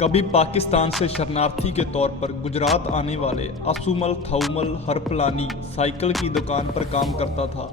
कभी पाकिस्तान से शरणार्थी के तौर पर गुजरात आने वाले असुमल थौमल हरपलानी साइकिल की दुकान पर काम करता था।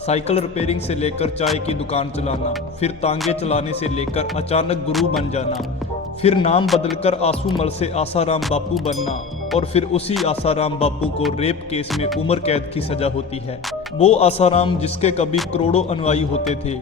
साइकिल रिपेयरिंग से लेकर चाय की दुकान चलाना, फिर तांगे चलाने से लेकर अचानक गुरु बन जाना, फिर नाम बदलकर आसूमल से आसाराम बापू बनना और फिर उसी आसाराम बापू को रेप केस में उम्र कैद की सजा होती है। वो आसाराम जिसके कभी करोड़ों अनुयायी होते थे,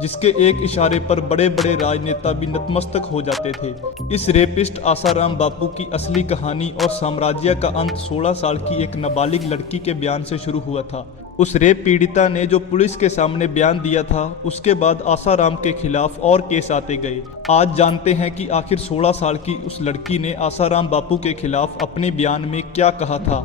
जिसके एक इशारे पर बड़े बड़े राजनेता भी नतमस्तक हो जाते थे। इस रेपिस्ट आसाराम बापू की असली कहानी और साम्राज्य का अंत 16 साल की एक नाबालिग लड़की के बयान से शुरू हुआ था। उस रेप पीड़िता ने जो पुलिस के सामने बयान दिया था, उसके बाद आसाराम के खिलाफ और केस आते गए। आज जानते हैं कि आखिर 16 साल की उस लड़की ने आसाराम बापू के खिलाफ अपने बयान में क्या कहा था।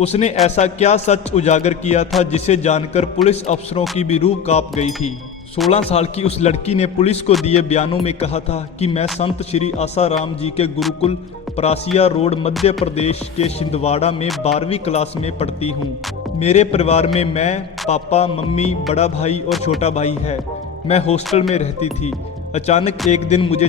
उसने ऐसा क्या सच उजागर किया था जिसे जानकर पुलिस अफसरों की भी रूह कांप गई थी। 16 साल की उस लड़की ने पुलिस को दिए बयानों में कहा था कि मैं संत श्री आसाराम जी के गुरुकुल परासिया रोड मध्य प्रदेश के छिंदवाड़ा में 12वीं क्लास में पढ़ती हूँ। मेरे परिवार में मैं, पापा, मम्मी, बड़ा भाई और छोटा भाई है। मैं हॉस्टल में रहती थी। अचानक एक दिन मुझे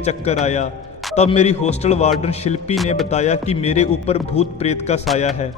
चक्कर आया। तब मेरी हॉस्टल वार्डन शिल्पी ने बताया कि मेरे ऊपर भूत प्रेत का साया है।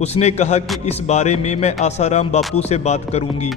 उसने कहा कि इस बारे में मैं आसाराम बापू से बात करूंगी।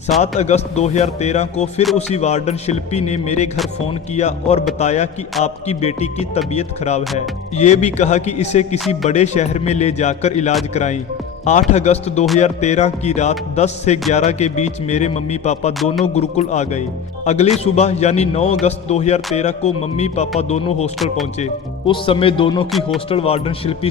7 अगस्त 2013 को फिर उसी वार्डन शिल्पी ने मेरे घर फ़ोन किया और बताया कि आपकी बेटी की तबीयत खराब है। ये भी कहा कि इसे किसी बड़े शहर में ले जाकर इलाज कराएं। 8 अगस्त 2013 की रात 10 से 11 के बीच मेरे मम्मी पापा दोनों गुरुकुल आ गए। अगली सुबह यानी 9 अगस्त 2013 को मम्मी पापा दोनों हॉस्टल पहुंचे। उस समय दोनों की हॉस्टल वार्डन शिल्पी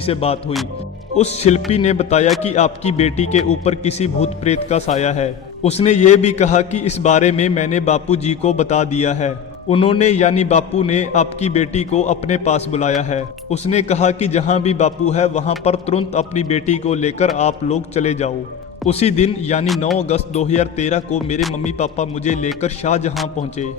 से बात हुई। उस शिल्पी ने बताया कि आपकी बेटी के ऊपर किसी भूत प्रेत का साया है। उसने ये भी कहा कि इस बारे में मैंने बापू जी को बता दिया है। उन्होंने यानी बापू ने आपकी बेटी को अपने पास बुलाया है। उसने कहा कि जहाँ भी बापू है वहाँ पर तुरंत अपनी बेटी को लेकर आप लोग चले जाओ। उसी दिन यानी 9 अगस्त 2013 को मेरे मम्मी पापा मुझे लेकर शाहजहां पहुँचे।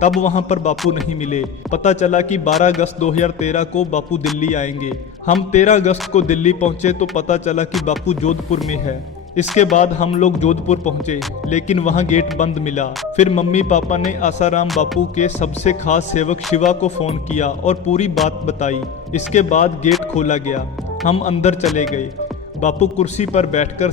तब वहाँ पर बापू नहीं मिले। पता चला कि 12 अगस्त 2013 को बापू दिल्ली आएंगे। हम 13 अगस्त को दिल्ली पहुँचे तो पता चला कि बापू जोधपुर में है। इसके बाद हम लोग जोधपुर पहुंचे, लेकिन वहां गेट बंद मिला। फिर मम्मी पापा ने आसाराम बापू के सबसे खास सेवक शिवा को फोन किया और पूरी बात बताई। इसके बाद गेट खोला गया। हम अंदर चले गए। बापू कुर्सी पर बैठकर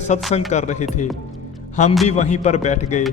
सत्संग कर रहे थे। हम भी वहीं पर बैठ गए।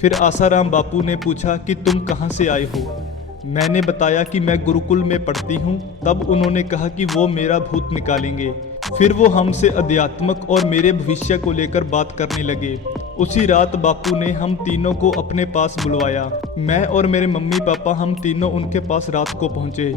फिर आसाराम बापू ने पूछा कि तुम कहाँ से आए हो। मैंने बताया कि मैं गुरुकुल में पढ़ती हूँ। तब उन्होंने कहा कि वो मेरा भूत निकालेंगे। फिर वो हमसे अध्यात्मक और मेरे भविष्य को लेकर बात करने लगे। उसी रात बापू ने हम तीनों को अपने पास बुलवाया। मैं और मेरे मम्मी पापा हम तीनों उनके पास रात को पहुँचे।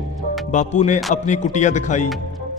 बापू ने अपनी कुटिया दिखाई,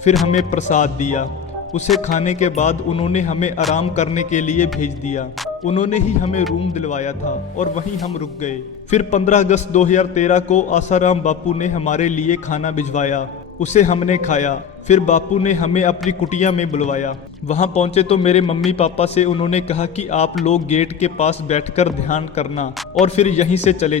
फिर हमें प्रसाद दिया। उसे खाने के बाद उन्होंने हमें आराम करने के लिए भेज दिया। उन्होंने ही हमें रूम दिलवाया था और वहीं हम रुक गए। फिर 15 अगस्त 2013 को आसाराम बापू ने हमारे लिए खाना भिजवाया। उसे हमने खाया। फिर बापू ने हमें अपनी कुटिया में बुलवाया। वहां पहुंचे तो मेरे मम्मी पापा से उन्होंने कहा कि आप लोग गेट के पास बैठकर ध्यान करना और फिर यहीं से चले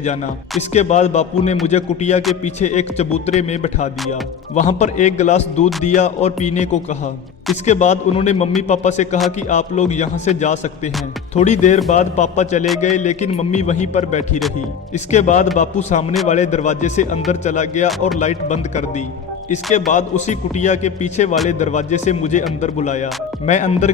जाना। इसके बाद बापू ने मुझे कुटिया के पीछे एक चबूतरे में बैठा दिया। वहां पर एक गिलास दूध दिया और पीने को कहा। इसके बाद उन्होंने मम्मी पापा से कहा कि आप लोग यहाँ से जा सकते हैं। थोड़ी देर बाद पापा चले गए, लेकिन मम्मी वहीं पर बैठी रही। इसके बाद बापू सामने वाले दरवाजे से अंदर चला गया और लाइट बंद कर दी। इसके बाद उसी कुटिया के पीछे वाले दरवाजे से मुझे अंदर बुलाया। मैं अंदर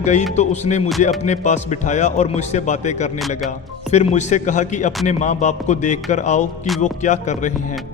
गई तो उसने मुझे अपने पास बिठाया और मुझसे बातें करने लगा। फिर मुझसे कहा कि अपने माँ बाप को देखकर आओ कि वो क्या कर रहे हैं।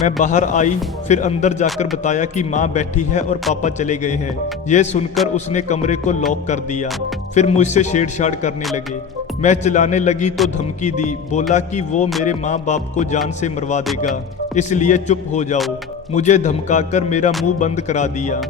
मैं बाहर आई। फिर अंदर जाकर बताया कि माँ बैठी है और पापा चले गए हैं। ये सुनकर उसने कमरे को लॉक कर दिया। फिर मुझसे छेड़छाड़ करने लगे। मैं चिल्लाने लगी तो धमकी दी। बोला कि वो मेरे माँ बाप को जान से मरवा देगा, इसलिए चुप हो जाओ। मुझे धमकाकर मेरा मुंह बंद करा दिया।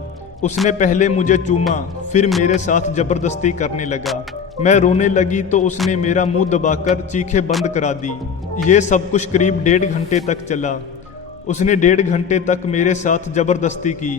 उसने पहले मुझे चूमा, फिर मेरे साथ जबरदस्ती करने लगा। मैं रोने लगी तो उसने मेरा मुंह दबाकर चीखें बंद करा दी। ये सब कुछ करीब 1.5 घंटे तक चला। उसने 1.5 घंटे तक मेरे साथ जबरदस्ती की।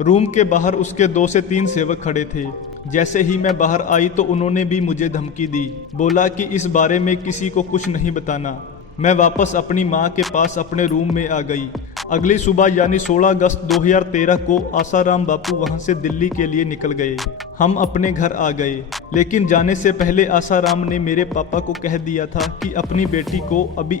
रूम के बाहर उसके 2 से 3 सेवक खड़े थे। जैसे ही मैं बाहर आई तो उन्होंने भी मुझे धमकी दी। बोला कि इस बारे में किसी को कुछ नहीं बताना। मैं वापस अपनी माँ के पास अपने रूम में आ गई। अगली सुबह यानी 16 अगस्त 2013 को आसाराम बापू वहां से दिल्ली के लिए निकल गए। हम अपने घर आ गए, लेकिन जाने से पहले आसाराम ने मेरे पापा को कह दिया था कि अपनी बेटी को अभी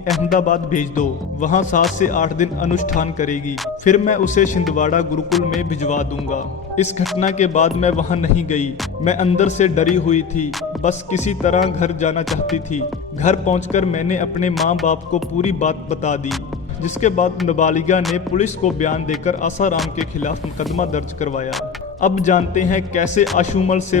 अहमदाबाद भेज दो, वहां 7 से 8 दिन अनुष्ठान करेगी, फिर मैं उसे छिंदवाड़ा गुरुकुल में भिजवा दूंगा। इस घटना के बाद मैं वहां नहीं गई। मैं अंदर से डरी हुई थी, बस किसी तरह घर जाना चाहती थी। घर पहुंचकर मैंने अपने माँ बाप को पूरी बात बता दी, जिसके बाद नाबालिगा ने पुलिस को बयान देकर आसाराम के खिलाफ मुकदमा दर्ज करवाया। अब जानते हैं कैसे आशुमल से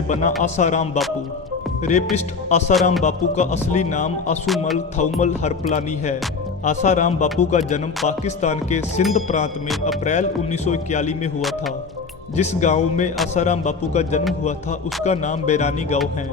बना आसाराम बापू। रेपिस्ट आसाराम बापू का असली नाम आशुमल थाउमल हरपलानी है। आसाराम बापू का जन्म पाकिस्तान के सिंध प्रांत में अप्रैल 1941 में हुआ था। जिस गांव में आसाराम बापू का जन्म हुआ था उसका नाम बैरानी गांव है।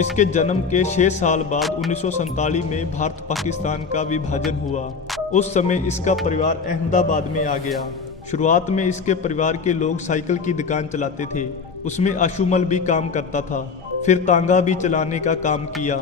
इसके जन्म के 6 साल बाद 1947 में भारत पाकिस्तान का विभाजन हुआ। उस समय इसका परिवार अहमदाबाद में आ गया। शुरुआत में इसके परिवार के लोग साइकिल की दुकान चलाते थे, उसमें आशुमल भी काम करता था। फिर तांगा भी चलाने का काम किया।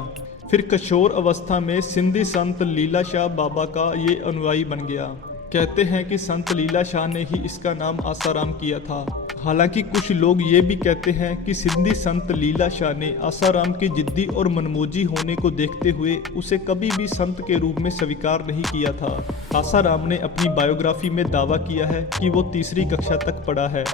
फिर किशोर अवस्था में सिंधी संत लीला शाह बाबा का ये अनुयायी बन गया। कहते हैं कि संत लीला शाह ने ही इसका नाम आसाराम किया था। हालांकि कुछ लोग ये भी कहते हैं कि सिंधी संत लीला शाह ने आसाराम की जिद्दी और मनमोजी होने को देखते हुए उसे कभी भी संत के रूप में स्वीकार नहीं किया था। आसाराम ने अपनी बायोग्राफी में दावा किया है कि वो 3री कक्षा तक पढ़ा है।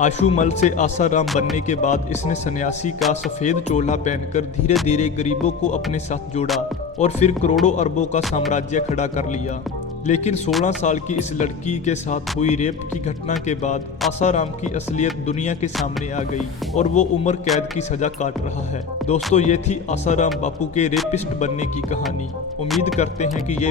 आशुमल से आसाराम बनने के बाद इसने सन्यासी का सफ़ेद चोला पहनकर धीरे धीरे गरीबों को अपने साथ जोड़ा और फिर करोड़ों अरबों का साम्राज्य खड़ा कर लिया। लेकिन 16 साल की इस लड़की के साथ हुई रेप की घटना के बाद आसाराम की असलियत दुनिया के सामने आ गई और वो उम्र कैद की सजा काट रहा है। दोस्तों, ये थी आसाराम बापू के रेपिस्ट बनने की कहानी। उम्मीद करते हैं कि ये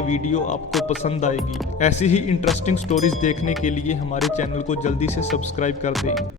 वीडियो आपको पसंद आएगी। ऐसी ही इंटरेस्टिंग स्टोरीज देखने के लिए हमारे चैनल को जल्दी से सब्सक्राइब कर दें।